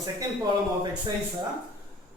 second problem of exercise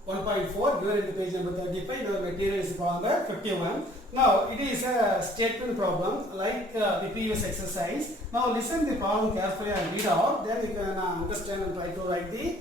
1.4 given in the page number 35. Your material is problem number 51. Now it is a statement problem like the previous exercise. Now listen the problem carefully and read out. Then you can understand and try to write the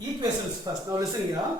equations first. Now listen here.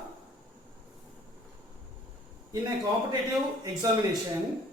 In a competitive examination,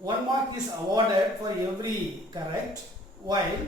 1 mark is awarded for every correct, while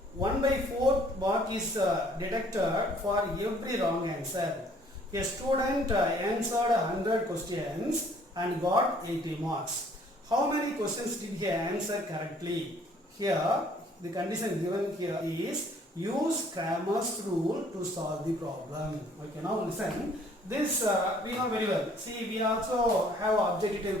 1/4 mark is deducted for every wrong answer. A student answered 100 questions and got 80 marks. How many questions did he answer correctly? Here, the condition given here is use Cramer's rule to solve the problem. Okay, now listen. This we know very well. See, we also have objective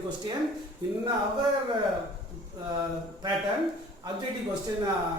question in our pattern. Objective question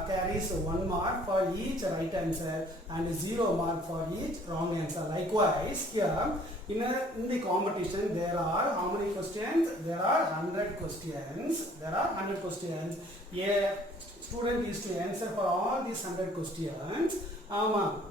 carries 1 mark for each right answer and 0 mark for each wrong answer. Likewise, here in the competition there are how many questions? There are 100 questions. There are 100 questions. A student is to answer for all these 100 questions.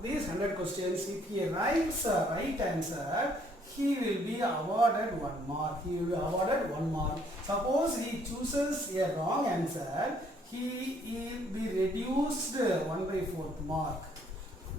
These 100 questions, if he writes a right answer, he will be awarded 1 mark. He will be awarded 1 mark. Suppose he chooses a wrong answer, he will be reduced 1/4 mark.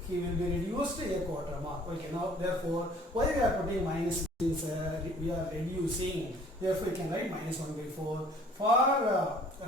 He will be reduced a quarter mark. Okay, now therefore, why we are putting minus means we are reducing. Therefore, you can write minus 1/4. For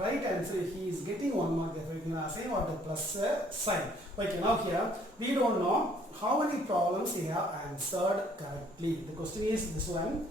right answer, he is getting 1 mark. Therefore, you can assign what a plus sign. Okay, now here we don't know how many problems he have answered correctly. The question is this one.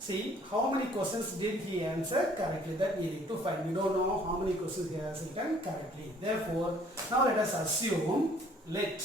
See, how many questions did he answer correctly? That we need to find. We don't know how many questions he has written correctly. Therefore, now let us assume let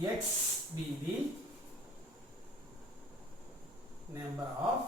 x be the number of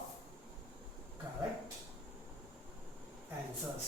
correct answers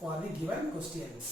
for the given questions.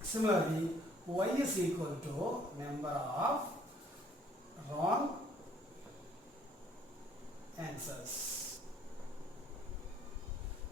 Similarly, y is equal to number of wrong answers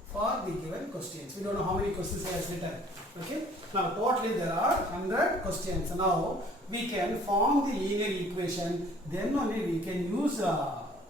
for the given questions. We don't know how many questions he has written. Okay. Now totally there are 100 questions. Now we can form the linear equation. Then only we can use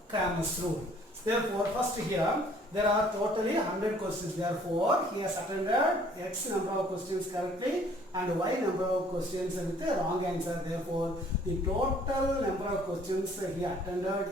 Cramer's rule. Therefore, first here there are totally 100 questions. Therefore, he has attended x number of questions correctly and y number of questions with the wrong answer. Therefore, the total number of questions he attended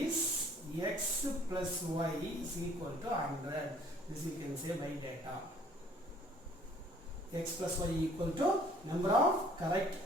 is x plus y is equal to 100. This you can say by data. X plus y equal to number of correct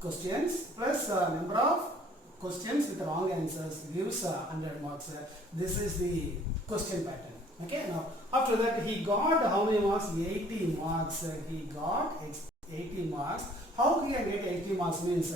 questions plus number of questions with wrong answers gives 100 marks. This is the question pattern. Okay, now after that he got how many marks? 80 marks. He got 80 marks. How he can get 80 marks means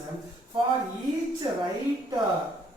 for each right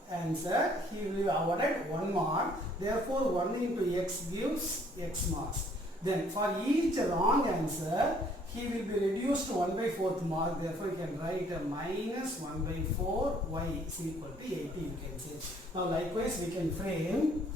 answer he will be awarded 1 mark. Therefore 1 into x gives x marks. Then for each wrong answer he will be reduced to 1/4 mark. Therefore, you can write minus 1/4 y is equal to 80. You can say. Now, likewise, we can frame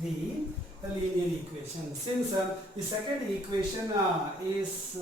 the linear equation. Since the second equation is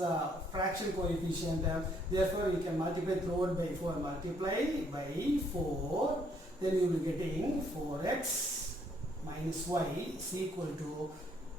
fraction coefficient, therefore we can multiply throughout by 4. Multiply by 4, then you will be getting 4x minus y is equal to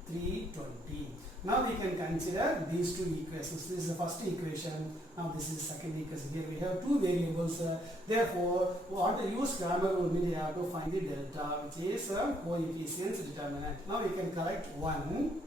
320. Now we can consider these two equations. This is the first equation. Now this is the second equation. Here we have two variables. Therefore, we want to use Cramer rule. We have to find the delta, which is coefficients determinant. Now we can correct 1.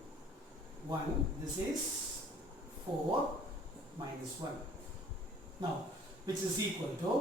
This is 4 minus 1. Now, which is equal to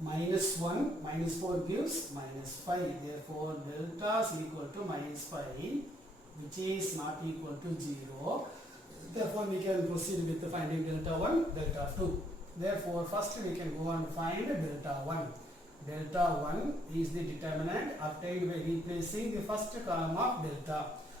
minus 1 minus 4 gives minus 5. Therefore, delta is equal to minus 5. Which is not equal to 0. Therefore, we can proceed with finding delta 1, delta 2. Therefore, first we can go and find delta 1. Delta 1 is the determinant obtained by replacing the first column of delta.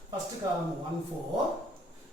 First column 1, 4.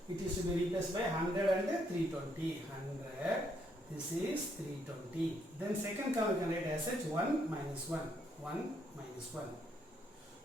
It is to be replaced by 100 and 320. 100. This is 320. Then second column we can write as such 1 minus 1. 1 minus 1.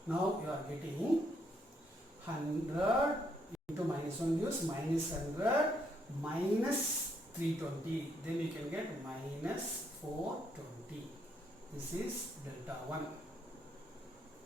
Now you are getting 100 into minus 1 gives minus 100 minus 320. Then we can get minus 420. This is delta 1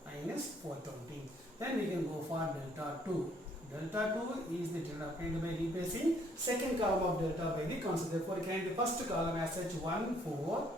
minus 420. Then we can go for delta 2. Delta 2 is the delta obtained by replacing second column of delta by the constant. Therefore, you can the first column as such 1 4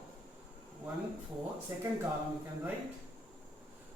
1 4. Second column you can write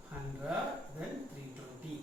100, then 320.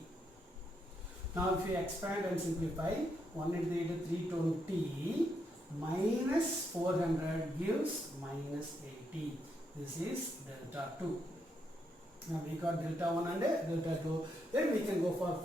Now if you expand and simplify, 1 into 320 minus 400 gives minus 80. This is delta 2. Now we got delta 1 and delta 2. Then we can go for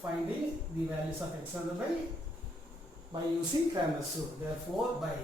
finding the values of x and y by using Cramer's rule. Therefore, by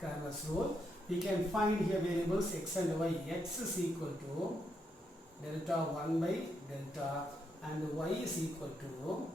Cramer's rule, we can find here variables x and y. X is equal to delta 1 by delta and y is equal to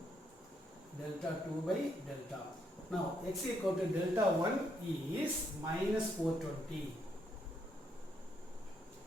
delta 2 by delta. Now x equal to delta 1 is minus 420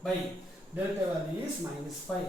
by delta value is minus 5.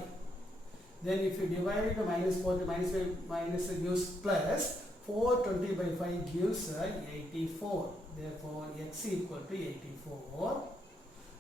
Then if you divide minus 4 to minus 5 minus gives plus 420 by 5 gives 84. Therefore, x equal to 84.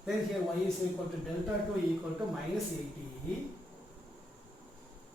Then here y is equal to delta 2 equal to minus 80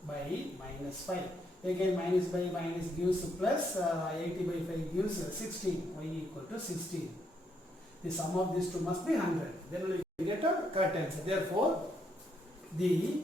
by minus 5. Again minus by minus gives plus 80 by 5 gives 16. Y equal to 16. The sum of these two must be 100. Then we will get a correct answer. Therefore, the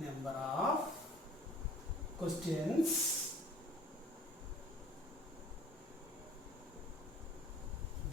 number of questions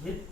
with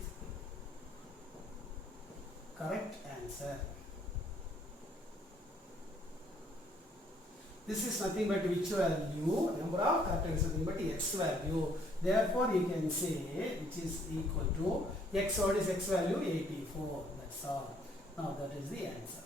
correct answer. This is nothing but which value, number of correct answer, nothing but x value. Therefore, you can say which is equal to x. What is x value? 84. That's all. Now that is the answer.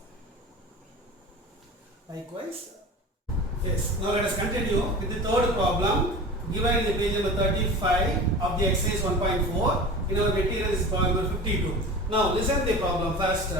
Likewise, yes. Now let us continue with the third problem given in the page number 35 of the exercise 1.4. In our material is problem number 52. Now listen to the problem first.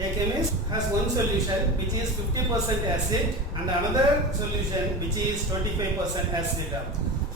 A chemist has one solution which is 50% acid and another solution which is 25% acid.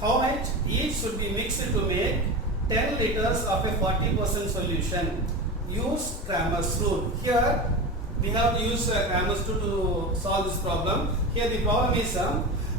How much each should be mixed to make 10 liters of a 40% solution? Use Cramer's rule. Here we have to use Cramer's rule to solve this problem. Here the problem is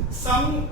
some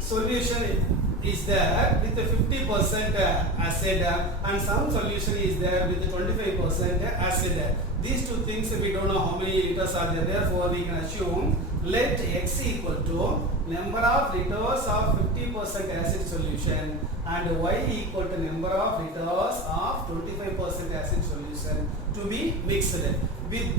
solution is there with the 50% acid and some solution is there with the 25% acid. These two things we don't know how many liters are there. Therefore, we can assume let x equal to number of liters of 50% acid solution and y equal to number of liters of 25% acid solution to be mixed. With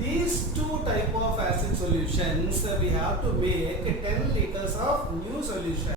these two type of acid solutions, we have to make 10 liters of new solution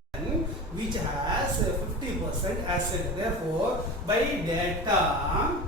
which has 50% acid. Therefore, by data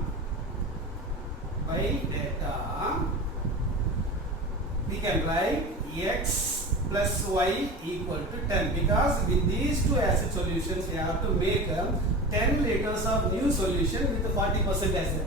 we can write x plus y equal to 10 because with these two acid solutions we have to make 10 liters of new solution with 40% acid.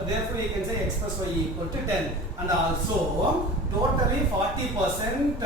Therefore, you can say x plus y equal to 10 and also totally 40%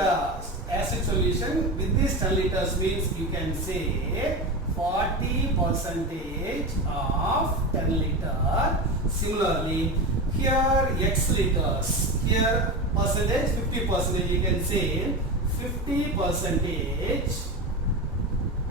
acid solution with these 10 liters means you can say 40% of 10 liter. Similarly, here x liters, here percentage 50%, you can say 50%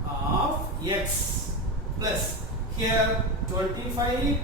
of x plus here 25%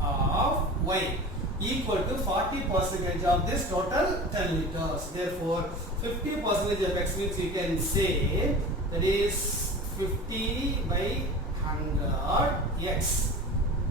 of y equal to 40% of this total 10 liters. Therefore, 50% of x means you can say that is 50 by 100 x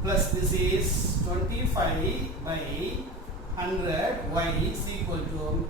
plus this is 25 by 100 y is equal to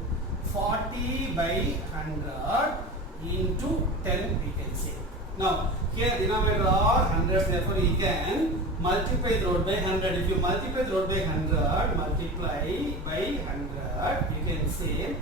40 by 100 into 10 we can say. Now here denominator are 100, therefore you can multiply the root by 100. If you multiply the root by 100, multiply by 100, you can say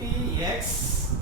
50x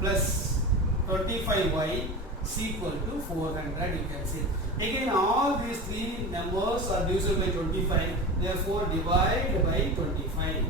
plus 25y is equal to 400, you can see. Again, all these three numbers are divisible by 25, therefore divide by 25.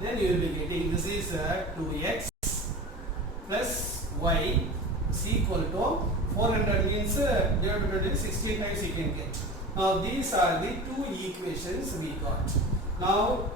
Then you will be getting, this is 2x plus y is equal to 400 means divided by 20, 16 times you can get. Now these are the two equations we got. Now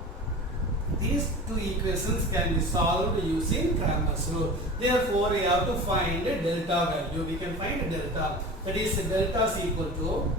these two equations can be solved using Cramer's rule. Therefore, we have to find a delta value. We can find a delta. That is, delta is equal to,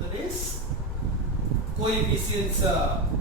that is coefficients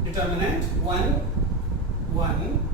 determinant 1, 1,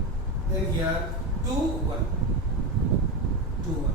then here 2, 1, 2, 1,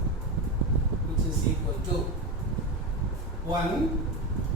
which is equal to 1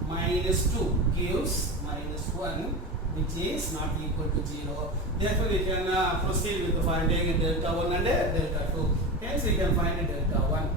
minus 2 gives minus 1, which is not equal to 0. Therefore, we can proceed with finding a delta 1 and a delta 2. Hence, we can find a delta 1.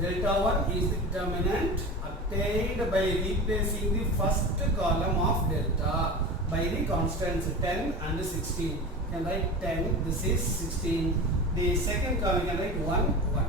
Delta 1 is the determinant obtained by replacing the first column of delta by the constants 10 and 16. You can write 10, this is 16. The second column you can write 1, 1,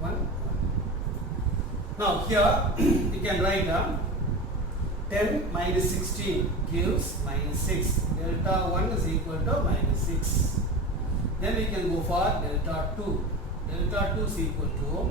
1, 1. Now here you can write 10 minus 16 gives minus 6. Delta 1 is equal to minus 6. Then we can go for delta 2. Delta 2 is equal to,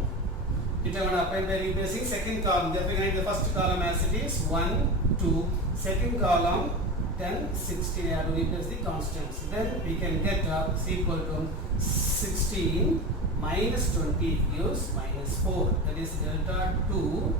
determine applied by replacing second column. Therefore, we can write the first column as it is 1, 2. Second column 10, 16. I have to replace the constants. Then we can get is equal to 16 minus 20 gives minus 4. That is delta 2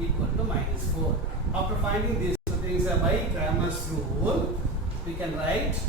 equal to minus 4. After finding these two things by Cramer's rule, we can write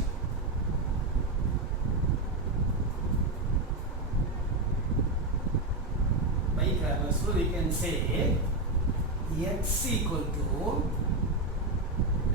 by Cramer's rule, we can say x equal to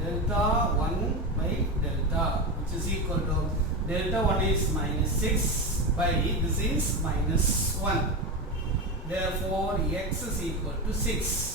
delta 1 by delta, which is equal to delta 1 is minus 6 by this is minus 1. Therefore, x is equal to 6.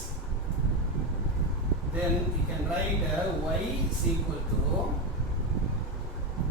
Then we can write y is equal to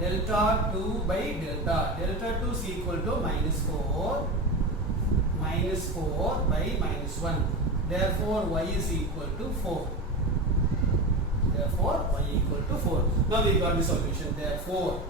delta 2 by delta. Delta 2 is equal to minus 4 by minus 1. Therefore, y is equal to 4. Therefore, y equal to 4. Now we got the solution. Therefore,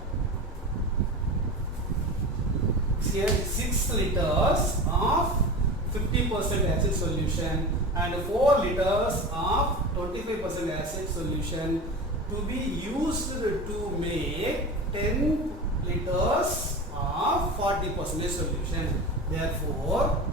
here 6 liters of 50% acid solution and 4 liters of 25% acid solution to be used to make 10 liters of 40% solution. Therefore,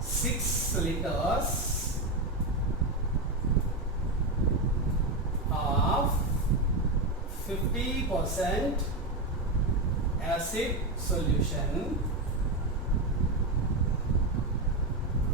6 liters of 50% acid solution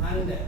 and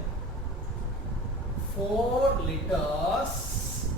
4 liters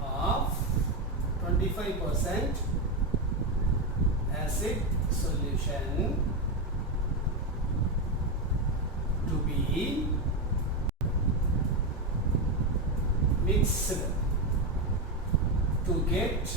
of 25% acid solution to be mixed to get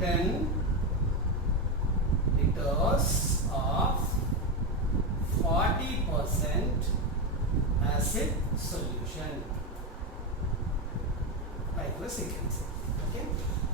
10 liters of 40% acid solution. Like the sequence. Okay.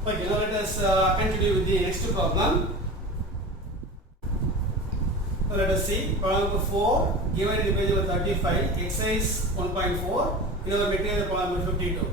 Okay, now let us continue with the next problem. Now let us see problem number 4, given in the page number 35, exercise 1.4, you have material problem number 52.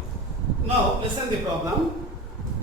Now listen the problem.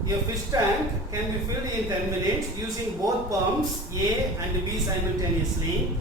A fish tank can be filled in 10 minutes using both pumps A and B simultaneously.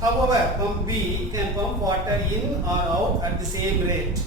However, pump B can pump water in or out at the same rate.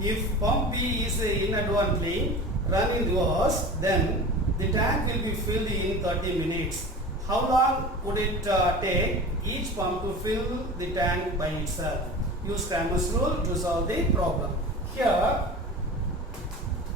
If pump B is inadvertently run in reverse, then the tank will be filled in 30 minutes. How long would it take each pump to fill the tank by itself? Use Cramer's rule to solve the problem. Here,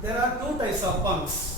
there are two types of pumps.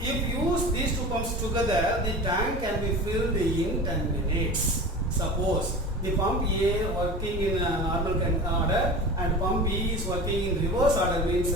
If you use these two pumps together, the tank can be filled in 10 minutes. Suppose the pump A working in normal order and pump B is working in reverse order, means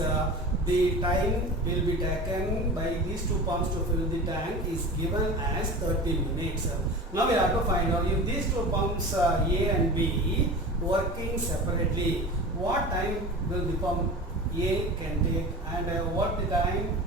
the time will be taken by these two pumps to fill the tank is given as 30 minutes. Now we have to find out if these two pumps A and B working separately, what time will the pump A can take and what the time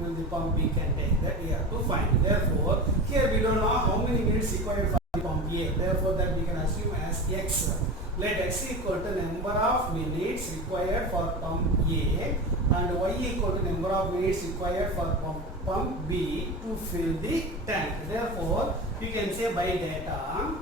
will the pump B can take, that we have to find. Therefore, here we don't know how many minutes required for the pump A. Therefore, that we can assume as X. Let X equal to number of minutes required for pump A and Y equal to number of minutes required for pump B to fill the tank. Therefore, we can say by data,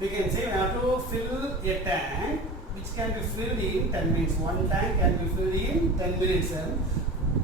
we can say we have to fill a tank which can be filled in 10 minutes. One tank can be filled in 10 minutes.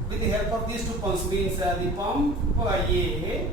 With the help of these two pumps, means the pump A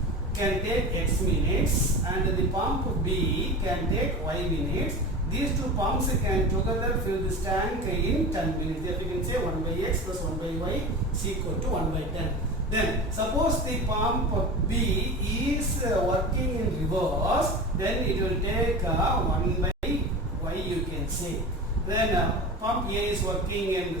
can take X minutes and the pump B can take Y minutes. These two pumps can together fill this tank in 10 minutes. Therefore, we can say 1 by X plus 1 by Y is equal to 1 by 10. Then, suppose the pump B is working in reverse, then it will take 1 by Y, you can say. Then pump A is working in the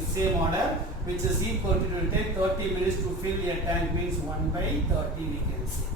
same order, which is equal to, it will take 30 minutes to fill a tank, means 1 by 30 we can say.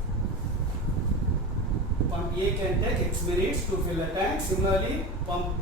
Pump A can take X minutes to fill a tank. Similarly, pump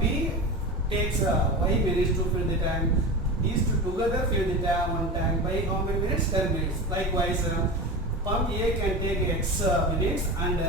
B takes Y minutes to fill the tank. These two together fill the one tank by how many minutes? 10 minutes. Likewise, pump A can take X minutes, and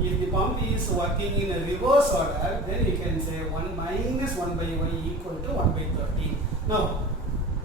if the pump is working in a reverse order, then you can say 1 minus 1 by Y equal to 1 by 30. Now,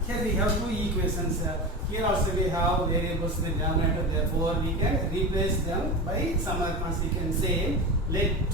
here we have two equations. Here also we have variables in the denominator, therefore we can replace them by some other ones. We can say let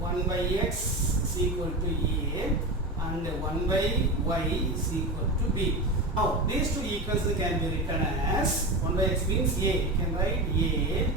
1 by X is equal to A and 1 by Y is equal to B. Now, these two equations can be written as 1 by X means A. You can write A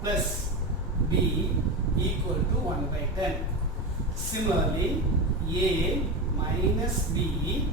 plus B equal to 1 by 10. Similarly, A minus B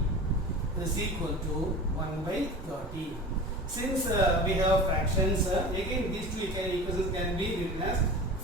is equal to 1 by 30. Since we have fractions, again these two equations can be written as,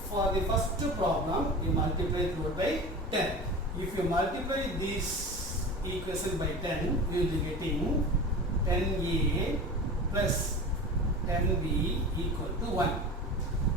for the first problem, you multiply through by 10. If you multiply this equation by 10, you will be getting 10A plus 10B equal to 1.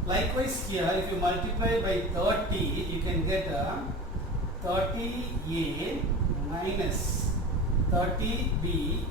Likewise here, if you multiply by 30, you can get 30A minus 30B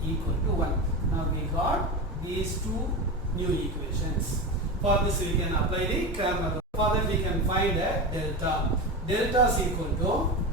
equal to 1. Now we got these two new equations. For this we can apply the Cram method. For that we can find a delta. Delta is equal to,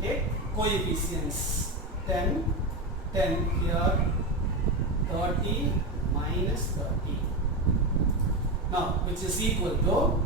take coefficients 10, 10 here, 30 minus 30. Now, which is equal to,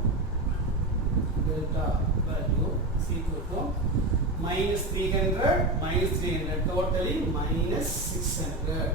delta value is equal to minus 300, minus 300, totally minus 600.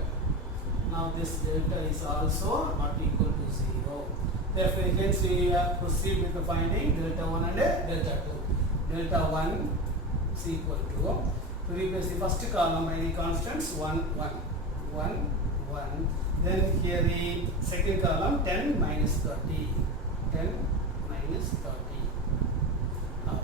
Now, this delta is also not equal to 0. Therefore, hence we proceed with the finding delta 1 and delta 2. Delta 1 is equal to replace the first column by the constants 1, 1, 1, 1. Then here the second column 10 minus 30, 10 minus 30,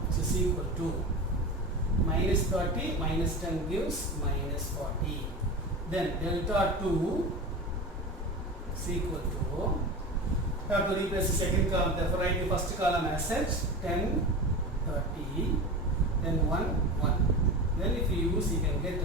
which is equal to minus 30 minus 10 gives minus 40. Then delta 2 is equal to, we have to replace the second column, therefore write the first column as such, 10, 30, then 1, 1. Then if you use, you can get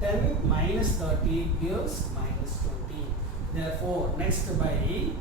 10 minus 30 gives minus 20. Therefore, next by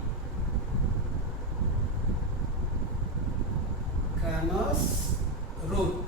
Cramer's rule,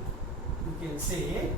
you can say,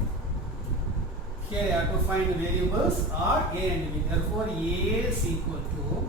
here you have to find variables are A and B. Therefore, A is equal to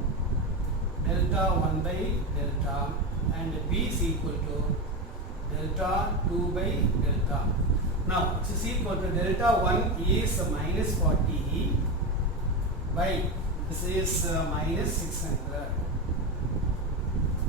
delta 1 by delta and B is equal to delta 2 by delta. Now, this is equal to delta 1 is minus 40 by this is minus 600.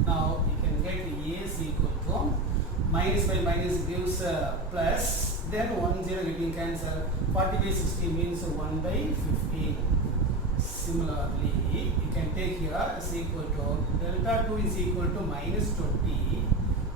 Now, you can get A is equal to minus by minus gives plus, then 1 0 getting cancelled. 40 by 60 means 1 by 15. Similarly, you can take here is equal to delta 2 is equal to minus 20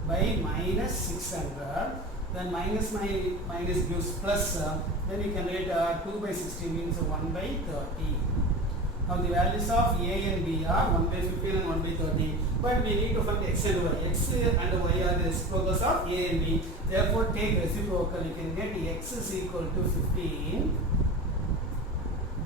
by minus 600. Then minus gives plus. Then you can write 2 by 60 means 1 by 30. Now the values of a and b are 1 by 15 and 1 by 30. But we need to find x and y. X and y are the reciprocals of a and b. Therefore, take reciprocal. You can get x is equal to 15.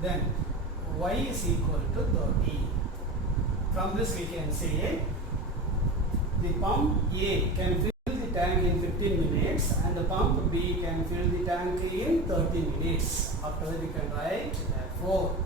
Then y is equal to 30. From this we can say the pump A can fill the tank in 15 minutes and the pump B can fill the tank in 30 minutes. After that we can write therefore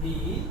the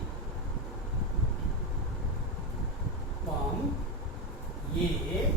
pump A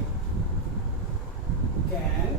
can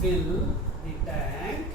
fill the tank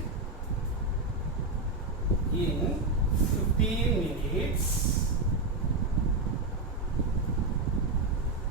in 15 minutes,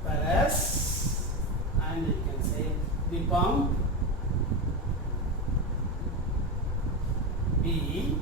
whereas, and you can say the pump B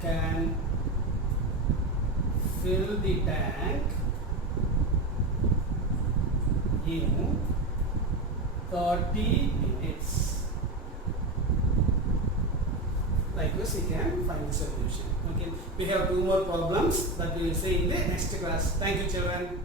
can fill the tank in 30 minutes. Like this, we can find the solution. Okay, we have 2 more problems that we will see in the next class. Thank you, children.